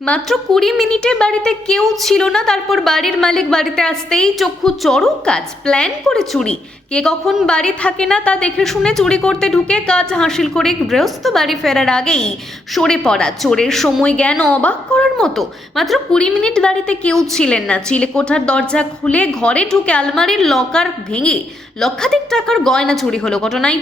মাত্র 20 মিনিটে বাড়িতে কেউ ছিল না, তারপর বাড়ির মালিক বাড়িতে আসতেই চক্ষু চড়ক কাজ, প্ল্যান করে চুরি। কে কখন বাড়ি থাকে না তা দেখে শুনে চুরি করতে ঢুকে কাজ হাসিল করে গৃহস্থ বাড়ি ফেরার আগেই সরে পড়া চোরের সময় জ্ঞান অবাক করার মতো। মাত্র 20 মিনিট বাড়িতে কেউ ছিলেন না, চিলেকোঠার দরজা খুলে ঘরে ঢুকে আলমারির লকার ভেঙে লক্ষাধিক টাকার গয়না চুরি হলো। ঘটনায়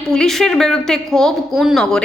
পুলিশের বিরুদ্ধে ক্ষোভ কোন্নগর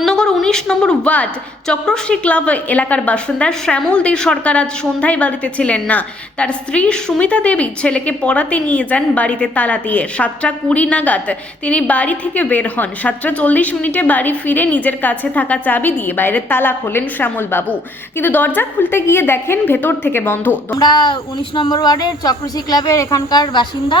19 নম্বর ওয়ার্ড চক্রশ্রী ক্লাব এলাকার বাসিন্দা শ্যামল দে সরকার আজ সন্ধ্যায় বাড়িতে ছিলেন না। তার স্ত্রী সুমিতা দেবী ছেলেকে পড়াতে নিয়ে যান বাড়িতে তালা দিয়ে। 7:20 নাগাদ তিনি বাড়ি থেকে বের হন। 7:40 বাড়ি ফিরে নিজের কাছে থাকা চাবি দিয়ে বাইরে তালা খোলেন শ্যামল বাবু, কিন্তু দরজা খুলতে গিয়ে দেখেন ভেতর থেকে বন্ধ। আমরা 19 নম্বর ওয়ার্ডের চক্রশ্রী ক্লাবের এখানকার বাসিন্দা।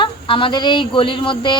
আমাদের এই গলির মধ্যে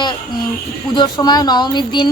পুজোর সময় নবমীর দিন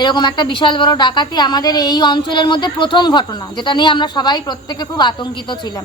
এরকম একটা বিশাল বড় ডাকাতি আমাদের এই অঞ্চলের মধ্যে প্রথম ঘটনা, যেটা নিয়ে আমরা সবাই প্রত্যেকে খুব আতঙ্কিত ছিলাম।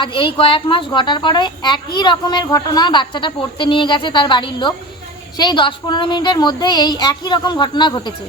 আজ এই কয়েক মাস ঘটার পরে একই রকমের ঘটনা, বাচ্চাটা পড়তে নিয়ে গেছে তার বাড়ির লোক, সেই 10-15 মিনিটের মধ্যে এই একই রকম ঘটনা ঘটেছে।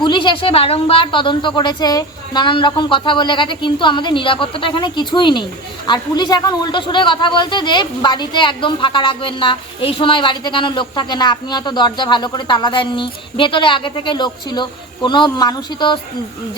পুলিশ এসে বারংবার তদন্ত করেছে, নানান রকম কথা বলে গেছে, কিন্তু আমাদের নিরাপত্তাটা এখানে কিছুই নেই। আর পুলিশ এখন উল্টো সুরে কথা বলছে যে বাড়িতে একদম ফাঁকা রাখবেন না, এই সময় বাড়িতে কেন লোক থাকে না, আপনি হয়তো দরজা ভালো করে তালা দেননি, ভেতরে আগে থেকে লোক ছিল। কোনো মানুষই তো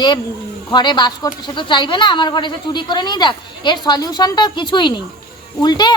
যে ঘরে বাস করছে সে তো চাইবে না আমার ঘরে এসে চুরি করে নিয়ে যাক। এর সলিউশনটা কিছুই নেই, উল্টে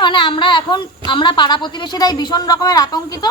আমরা পাড়া প্রতিবেশীরাই ভীষণ রকমের আতঙ্কিত।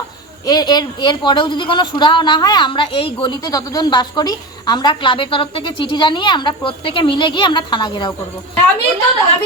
এর পরেও যদি কোনো সুরাহা না হয়, আমরা এই গলিতে যতজন বাস করি আমরা ক্লাবের তরফ থেকে চিঠি জানিয়ে আমরা প্রত্যেকে মিলে গিয়ে আমরা থানা ঘেরাও করবো। আমি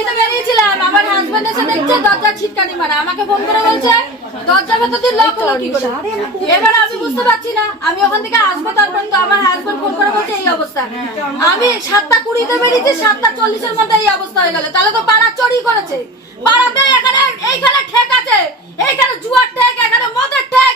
তো বেরিয়েছিলাম, আমার হাজবেন্ড এসে দেখছে দরজা ছিটকানি মারা, আমাকে ফোন করে বলছে দরজা ভেতর দিয়ে লক হলো কি করে। এবার আমি বুঝতে পারছি না, আমি ওখান থেকে আসবো, তারপর তো আমার হাজবেন্ড ফোন করে বলছে এই অবস্থা। আমি 7:20 বেরিয়েছি, 7:40 মধ্যে এই অবস্থা হয়ে গেল। তাহলে তো পাড়া চুরি করেছে, পাড়াতে এইখানে ঠেক আছে, এইখানে জুয়ার ঠেক, এখানে মদের ঠেক,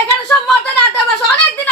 এখানে সব মদের আড্ডা বসে। অনেকদিন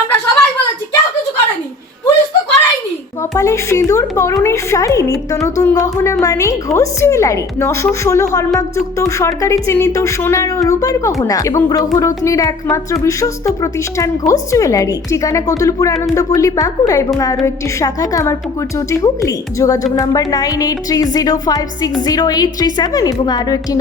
আমরা সবাই বলেছি, কেউ কিছু করেনি, পুলিশ তো করেইনি। কপালে সিঁদুর, পরনে শাড়ি, নিত্য নতুন গহনা মানেই ঘোষ জুয়েলারি। 916 হলমার্কযুক্ত সরকারি চিহ্নিত সোনার ও রূপার গহনা এবং গ্রহরত্নের একমাত্র বিশ্বস্ত প্রতিষ্ঠান ঘোষ জুয়েলারি। ঠিকানা কতুলপুর, আনন্দপল্লী, বাঁকুড়া এবং আরো একটি শাখা কামারপুকুর, চটি, হুগলি। যোগাযোগ নাম্বার 9830560837 এবং আরো একটি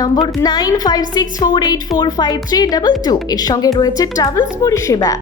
নম্বর 9564845322। এর সঙ্গে রয়েছে ট্রাভেলস পরিষেবা।